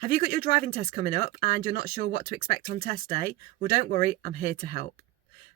Have you got your driving test coming up and you're not sure what to expect on test day? Well, don't worry, I'm here to help.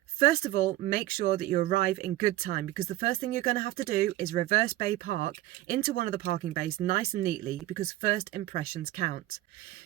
First of all, make sure that you arrive in good time, because the first thing you're going to have to do is reverse bay park into one of the parking bays nice and neatly, because first impressions count.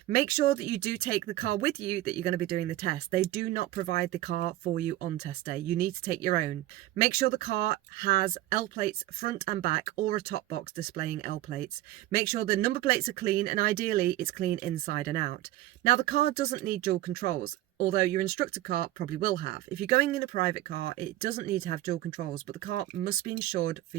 Make sure that you do take the car with you that you're going to be doing the test. They do not provide the car for you on test day. You need to take your own. Make sure the car has L plates front and back, or a top box displaying L plates. Make sure the number plates are clean, and ideally it's clean inside and out. Now, the car doesn't need dual controls, although your instructor car probably will have. If you're going in a private car, it doesn't need to have dual controls, but the car must be insured for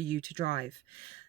you to drive.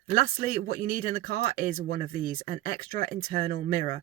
Lastly, what you need in the car is one of these, an extra internal mirror.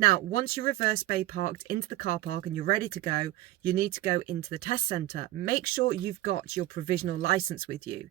Now, once you're reverse bay parked into the car park and you're ready to go, you need to go into the test centre. Make sure you've got your provisional licence with you.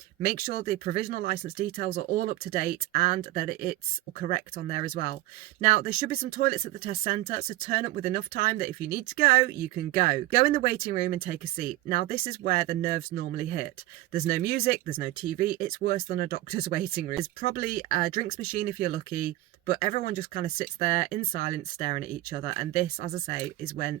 Make sure the provisional licence details are all up to date and that it's correct on there as well. Now, there should be some toilets at the test centre, so turn up with enough time that if you need to go, you can go. Go in the waiting room and take a seat. Now, this is where the nerves normally hit. There's no music, there's no TV. It's worse than a doctor's waiting room. There's probably a drinks machine if you're lucky, but everyone just kind of sits there in silence staring at each other. And this, as I say, is when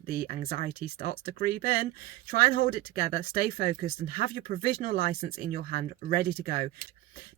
the anxiety starts to creep in. Try and hold it together, stay focused, and have your provisional licence in your hand ready to go.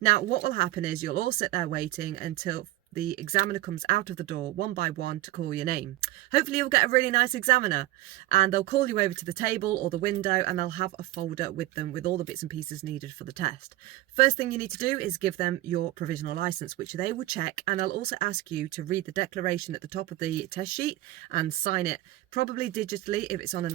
Now, what will happen is you'll all sit there waiting until the examiner comes out of the door one by one to call your name. Hopefully you'll get a really nice examiner, and they'll call you over to the table or the window, and they'll have a folder with them with all the bits and pieces needed for the test. First thing you need to do is give them your provisional licence, which they will check, and they'll also ask you to read the declaration at the top of the test sheet and sign it, probably digitally if it's on an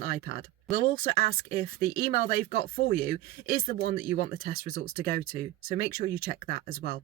iPad. They'll also ask if the email they've got for you is the one that you want the test results to go to, so make sure you check that as well.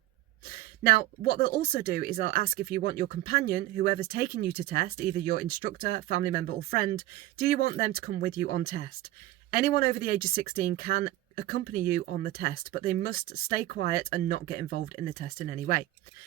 Now, what they'll also do is they'll ask if you want your companion, whoever's taking you to test, either your instructor, family member or friend, do you want them to come with you on test? Anyone over the age of 16 can accompany you on the test, but they must stay quiet and not get involved in the test in any way.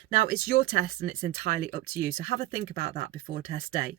Now, it's your test and it's entirely up to you, so have a think about that before test day.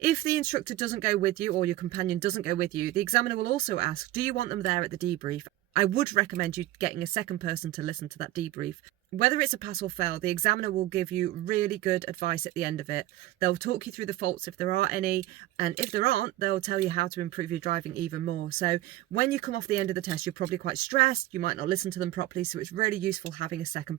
If the instructor doesn't go with you or your companion doesn't go with you, the examiner will also ask, do you want them there at the debrief? I would recommend you getting a second person to listen to that debrief. Whether it's a pass or fail, the examiner will give you really good advice at the end of it. They'll talk you through the faults if there are any, and if there aren't, they'll tell you how to improve your driving even more. So when you come off the end of the test, you're probably quite stressed, you might not listen to them properly, so it's really useful having a second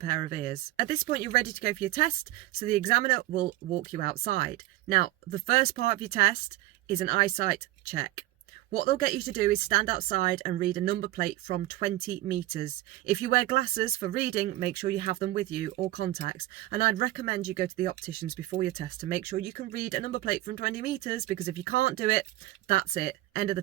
pair of ears. At this point, you're ready to go for your test, so the examiner will walk you outside. Now, the first part of your test is an eyesight check. What they'll get you to do is stand outside and read a number plate from 20 metres. If you wear glasses for reading, make sure you have them with you, or contacts. And I'd recommend you go to the opticians before your test to make sure you can read a number plate from 20 metres, because if you can't do it, that's it. End of the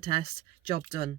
test, job done.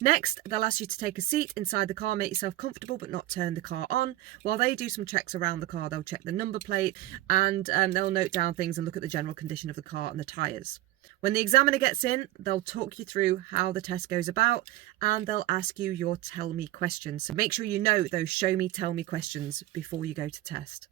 Next, they'll ask you to take a seat inside the car, make yourself comfortable but not turn the car on. While they do some checks around the car, they'll check the number plate and they'll note down things and look at the general condition of the car and the tyres. When the examiner gets in, they'll talk you through how the test goes about and they'll ask you your tell me questions. So make sure you know those show me, tell me questions before you go to test.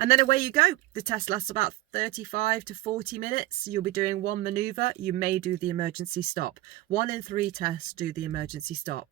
And then away you go. The test lasts about 35 to 40 minutes. You'll be doing one manoeuvre. You may do the emergency stop. 1 in 3 tests do the emergency stop.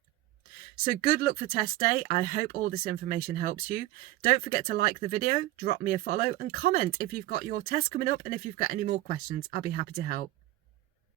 So good luck for test day. I hope all this information helps you. Don't forget to like the video, drop me a follow and comment if you've got your test coming up and if you've got any more questions. I'll be happy to help.